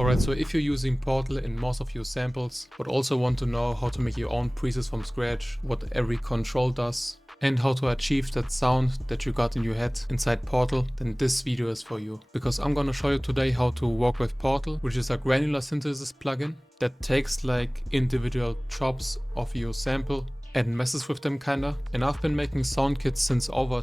Alright, so if you're using Portal in most of your samples, but also want to know how to make your own presets from scratch, what every control does, and how to achieve that sound that you got in your head inside Portal, then this video is for you. Because I'm gonna show you today how to work with Portal, which is a granular synthesis plugin that takes like individual chops of your sample and messes with them kinda. And I've been making sound kits since over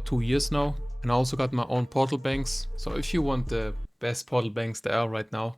2 years now, and I also got my own Portal banks. So if you want the best Portal banks there are right now,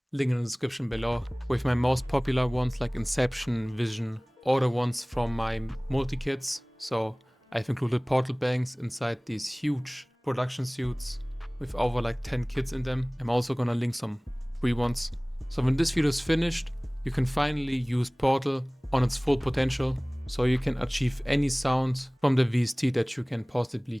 link in the description below, with my most popular ones like Inception, Vision, or the ones from my multi-kits. So I've included Portal banks inside these huge production suits with over like 10 kits in them. I'm also gonna link some free ones. So when this video is finished, you can finally use Portal on its full potential, so you can achieve any sound from the VST that you can possibly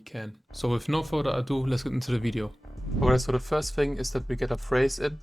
can. So with no further ado, let's get into the video. Alright, so the first thing is that we get a phrase in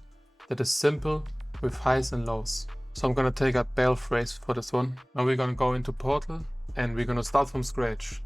that is simple with highs and lows. So I'm gonna take a bell phrase for this one. Now we're gonna go into Portal and we're gonna start from scratch.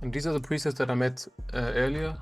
And these are the presets that I made earlier.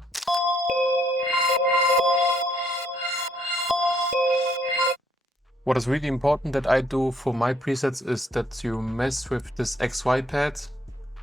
What is really important that I do for my presets is that you mess with this XY pad,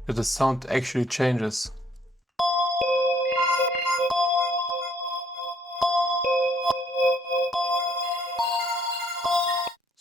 that the sound actually changes.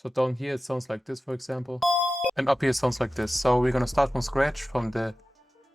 So down here it sounds like this, for example, and up here it sounds like this. So we're gonna start from scratch from the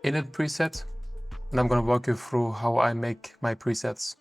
init preset, and I'm gonna walk you through how I make my presets.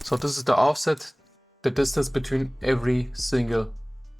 So this is the offset, the distance between every single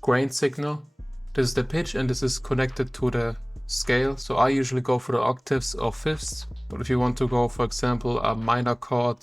grain signal. This is the pitch, and this is connected to the scale. So I usually go for the octaves or fifths, but if you want to go, for example, a minor chord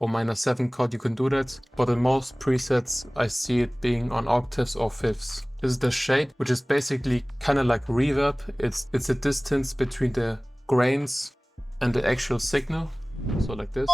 or minor 7 chord, you can do that. But in most presets, I see it being on octaves or fifths. This is the shape, which is basically kind of like reverb. It's the distance between the grains and the actual signal. So like this.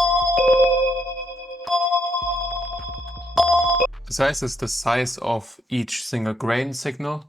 The size is the size of each single grain signal.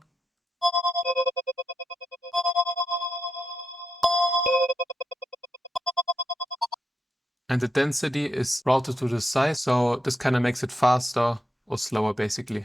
And the density is routed to the size, so this kind of makes it faster or slower basically.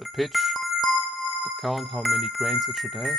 The pitch, the count, how many grains it should have.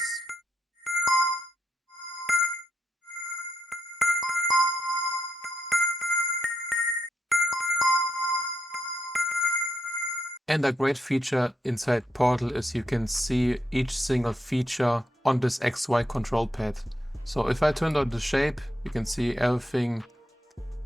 And a great feature inside Portal is you can see each single feature on this XY control pad. So if I turn on the shape, you can see everything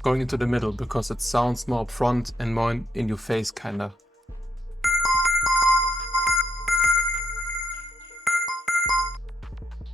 going into the middle because it sounds more upfront and more in your face kinda.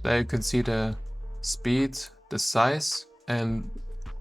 There you can see the speed, the size, and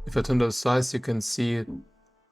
if I turn the size, you can see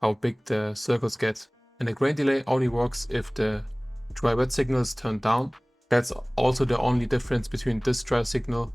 how big the circles get. And the grain delay only works if the dry wet signal is turned down. That's also the only difference between this dry signal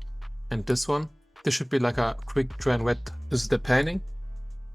and this one. This should be like a quick dry and wet. This is the panning,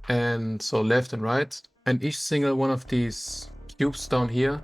and so left and right. And each single one of these cubes down here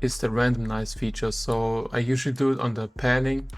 is the randomize feature. So I usually do it on the panning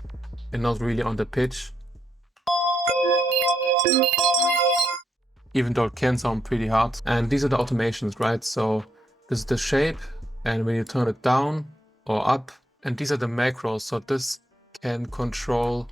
and not really on the pitch, even though it can sound pretty hard. And these are the automations, right? So this is the shape, and when you turn it down or up, and these are the macros. So this can control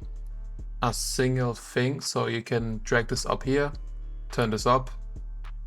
a single thing. So you can drag this up here, turn this up,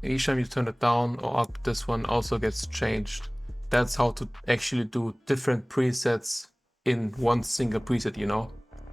and each time you turn it down or up, this one also gets changed. That's how to actually do different presets in one single preset, you know?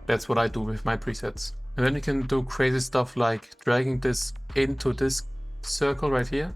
That's what I do with my presets. And then you can do crazy stuff like dragging this into this circle right here,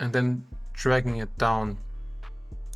and then dragging it down.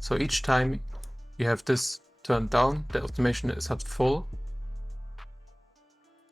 So each time you have this turned down, the automation is at full.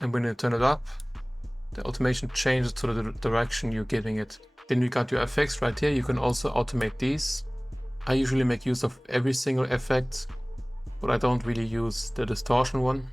And when you turn it up, the automation changes to the direction you're giving it. Then you got your effects right here. You can also automate these. I usually make use of every single effect, but I don't really use the distortion one.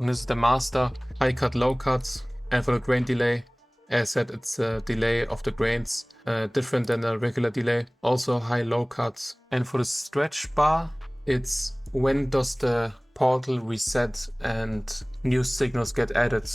And this is the master, high cut, low cuts. And for the grain delay, as I said, it's a delay of the grains, different than a regular delay. Also high, low cuts. And for the stretch bar, it's when does the Portal reset and new signals get added.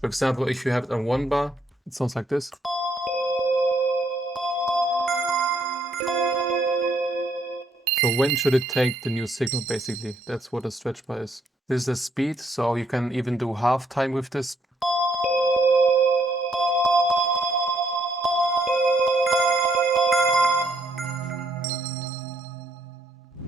For example, if you have it on one bar, it sounds like this. So when should it take the new signal, basically? That's what a stretch bar is. This is the speed, so you can even do half time with this.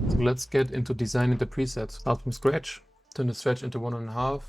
So let's get into designing the preset. Start from scratch, turn the stretch into 1.5.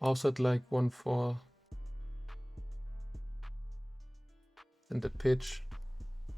Offset like 1/4. Then the pitch,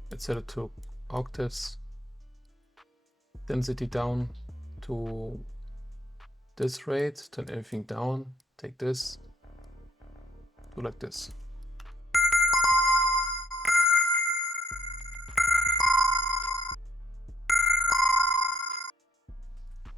let's set it to octaves. Density down to this rate, turn everything down, take this, do like this.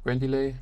Grain delay.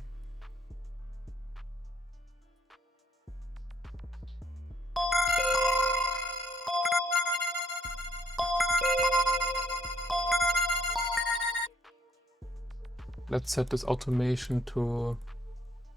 Let's set this automation to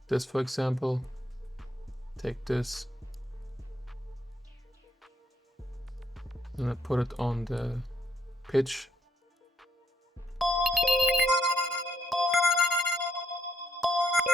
this, for example. Take this and I put it on the pitch.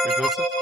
Reverse it.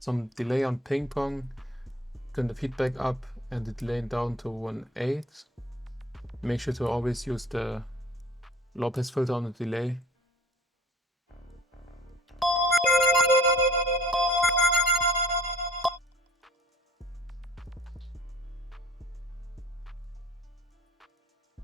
Some delay on ping pong. Turn the feedback up and the delay down to 1/8. Make sure to always use the low pass filter on the delay.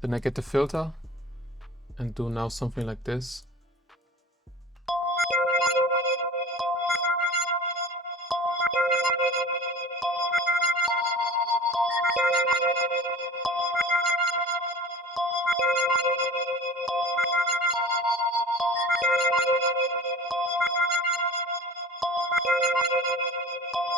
Then I get the filter and do now something like this.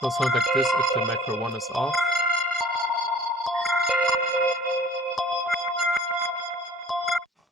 So sound like this if the macro 1 is off.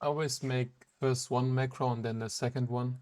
I always make first one macro and then the second one.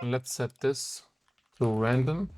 And let's set this to random.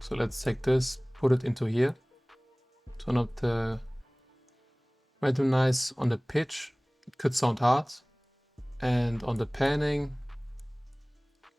So let's take this, put it into here. Turn up the randomize on the pitch. It could sound hard. And on the panning,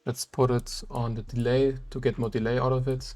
let's put it on the delay to get more delay out of it.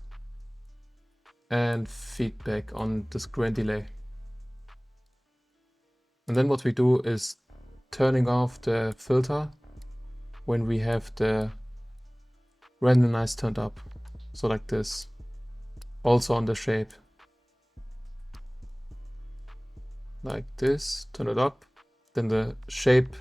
And feedback on this grain delay. And then what we do is turning off the filter when we have the randomize turned up. So like this. Also on the shape. Like this, turn it up. Then the shape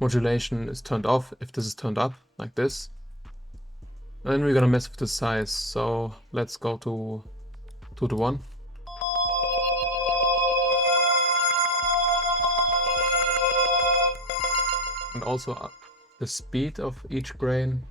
modulation is turned off if this is turned up, like this. And then we're gonna mess with the size. So let's go to 2:1. And also the speed of each grain.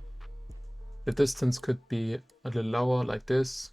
The distance could be a little lower, like this.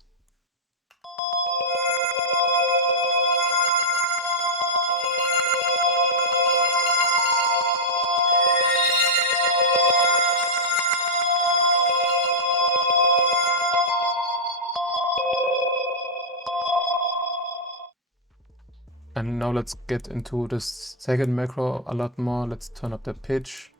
And now let's get into this second macro a lot more. Let's turn up the pitch.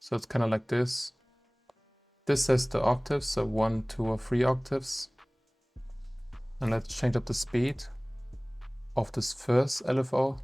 So it's kind of like this. This says the octaves, so 1, 2, or 3 octaves. And let's change up the speed of this first LFO.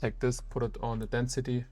Take this, put it on the density.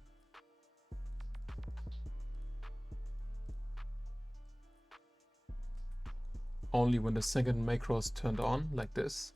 Only when the second macro is turned on, like this.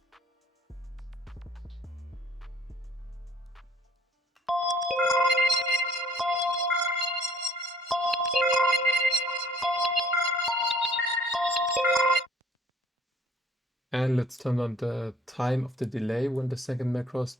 And let's turn on the time of the delay when the second macro is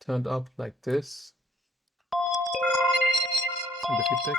turned up like this. And the feedback.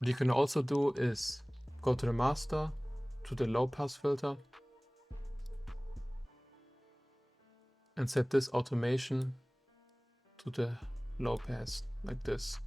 What you can also do is go to the master, to the low pass filter, and set this automation to the low pass like this.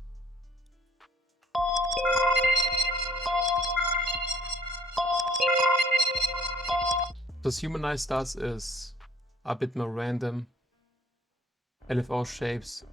What humanize does is a bit more random LFO shapes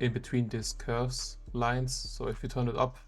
in between these curves lines. So if you turn it up,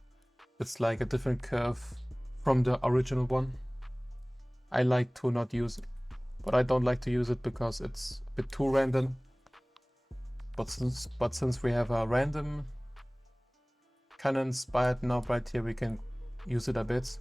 it's like a different curve from the original one. I like to not use it, but I don't like to use it because it's a bit too random. But since we have a random kind of inspired knob right here, we can use it a bit,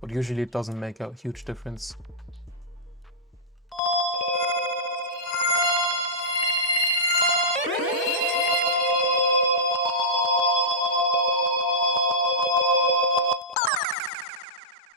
but usually it doesn't make a huge difference.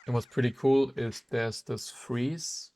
And what's pretty cool is there's this freeze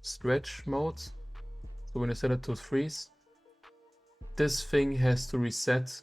stretch mode. So when you set it to freeze, this thing has to reset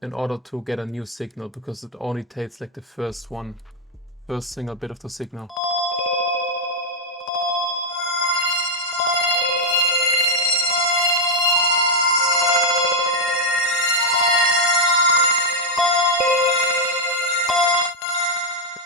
in order to get a new signal, because it only takes like the first single bit of the signal.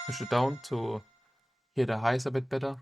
Push it down to hear the highs a bit better.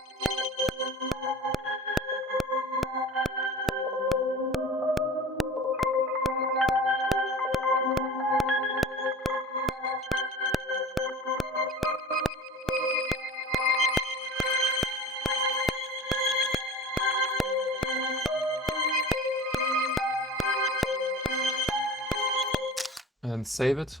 And save it.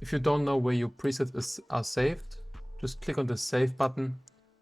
If you don't know where your presets are saved, just click on the save button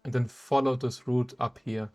and then follow this route up here.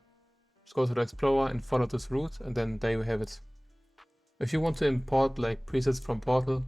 Just go to the Explorer and follow this route, and then there you have it. If you want to import like presets from Portal,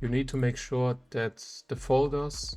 you need to make sure that the folders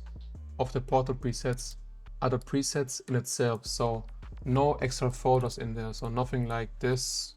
of the Portal presets are the presets in itself. So no extra folders in there. So nothing like this,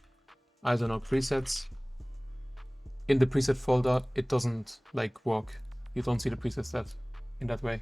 I don't know, presets. In the preset folder, it doesn't like work. You don't see the presets in that way.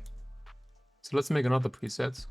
So let's make another preset,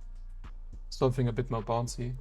something a bit more bouncy.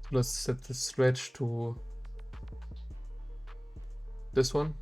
So let's set the stretch to this one.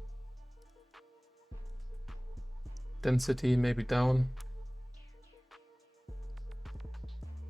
Density maybe down.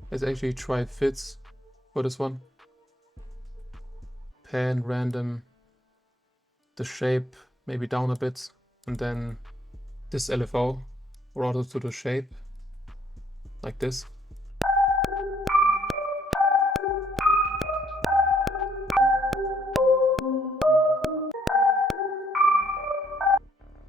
Let's actually try fits for this one. Pan random. The shape maybe down a bit, and then this LFO routed to the shape like this.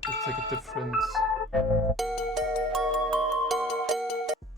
Let's take a different.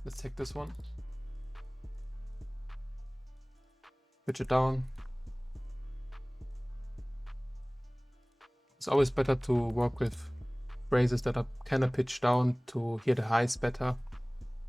Let's take this one. Pitch it down. It's always better to work with phrases that are kind of pitched down to hear the highs better.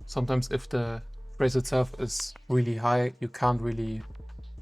Sometimes if the phrase itself is really high, you can't really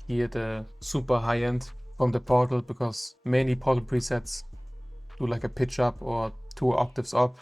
hear the super high end from the Portal, because many Portal presets do like a pitch up or 2 octaves up.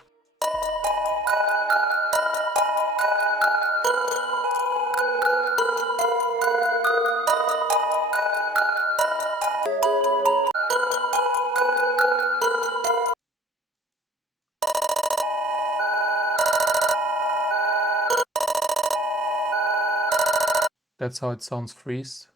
That's how it sounds freeze.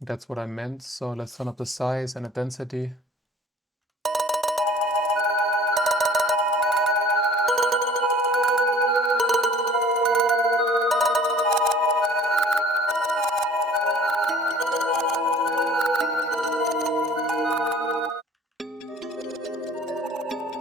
That's what I meant. So let's turn up the size and the density.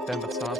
Damn, that's hard.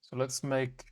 So let's make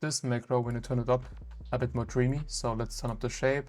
this macro, when you turn it up, a bit more dreamy. So let's turn up the shape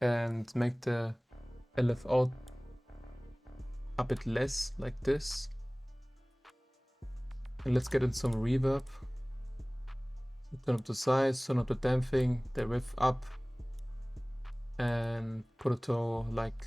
and make the LF out a bit less, like this. And let's get in some reverb. Turn up the size, turn up the damping, the width up, and put it to like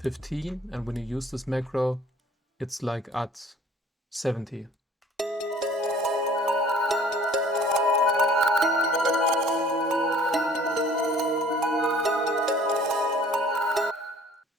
15. And when you use this macro, it's like at 70.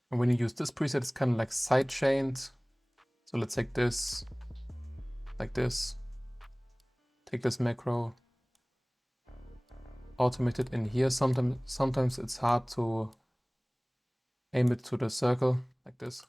And when you use this preset, it's kind of like side chained. So let's take this, like this. Take this macro, automate it in here. Sometimes it's hard to aim it to the circle, like this.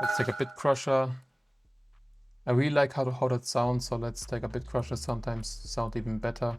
Let's take a bit crusher. I really like how that sounds, so let's take a bit crusher. Sometimes sound even better.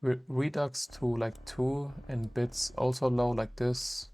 Redux to like 2 and bits also low, like this.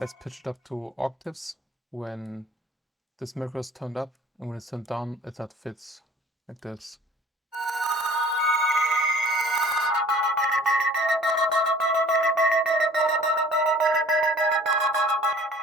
Let's pitch it up to octaves when this macro is turned up, and when it's turned down, that fits, like this.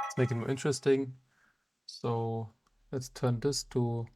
Let's make it more interesting. So let's turn this to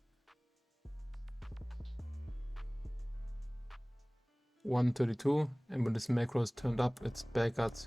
132, and when this macro is turned up, it's back at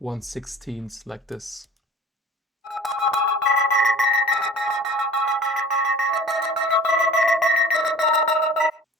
1/16, like this.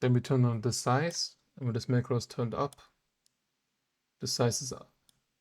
Then we turn on the size, and when this macro is turned up, the size is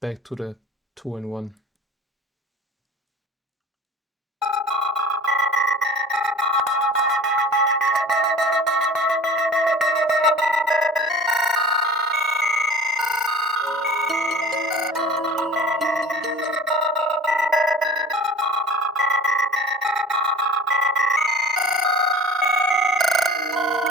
back to the 2 and 1.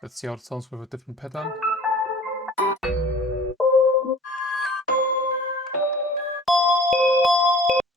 Let's see how it sounds with a different pattern.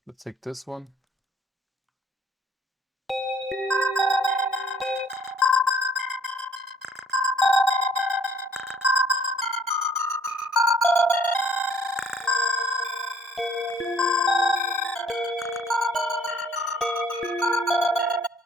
Let's take this one.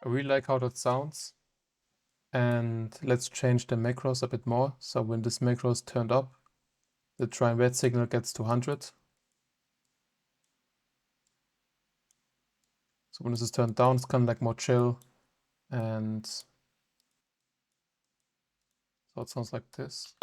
I really like how that sounds. And let's change the macros a bit more. So when this macro is turned up, the dry and wet signal gets to 100. So when this is turned down, it's kind of like more chill. And so it sounds like this.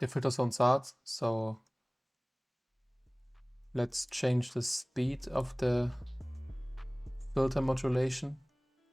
The filter sounds hard, so let's change the speed of the filter modulation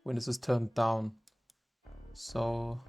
when this is turned down. So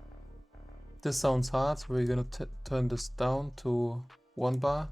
this sounds hard. We're gonna turn this down to 1 bar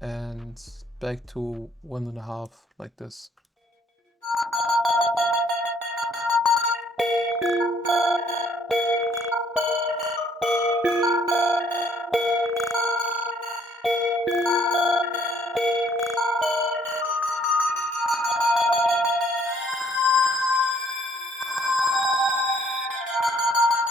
and back to 1.5, like this.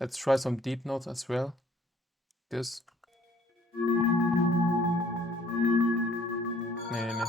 Let's try some deep notes as well. This. Nee.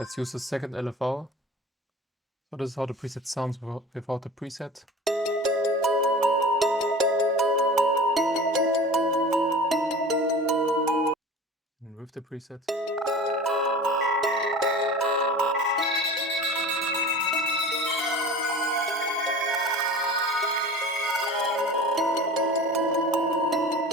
Let's use the second LFO. So this is how the preset sounds without the preset. And with the preset.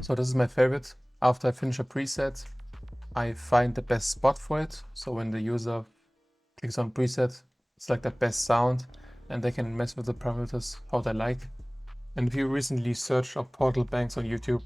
So this is my favorite. After I finish a preset, I find the best spot for it. So when the user clicks on preset, it's like the best sound and they can mess with the parameters how they like. And if you recently searched up portal banks on YouTube,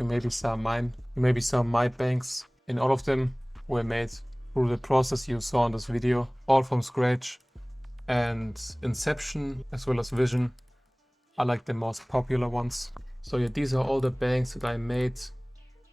you maybe saw mine. You maybe saw my banks, and all of them were made through the process you saw in this video, all from scratch. And Inception as well as Vision are like the most popular ones. So yeah, these are all the banks that I made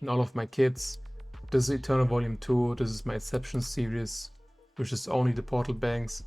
in all of my kits. This is Eternal Volume 2, this is my Inception series, which is only the portal banks.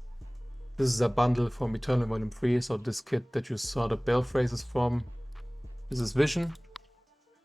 This is a bundle from Eternal Volume 3, so this kit that you saw the bell phrases from. This is Vision,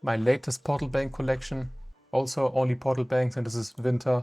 my latest portal bank collection, also only portal banks, and this is Winter.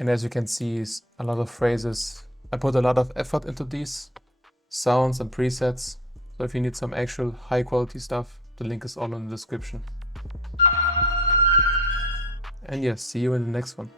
And as you can see, a lot of phrases. I put a lot of effort into these sounds and presets, so if you need some actual high quality stuff, the link is all in the description. And yes, see you in the next one.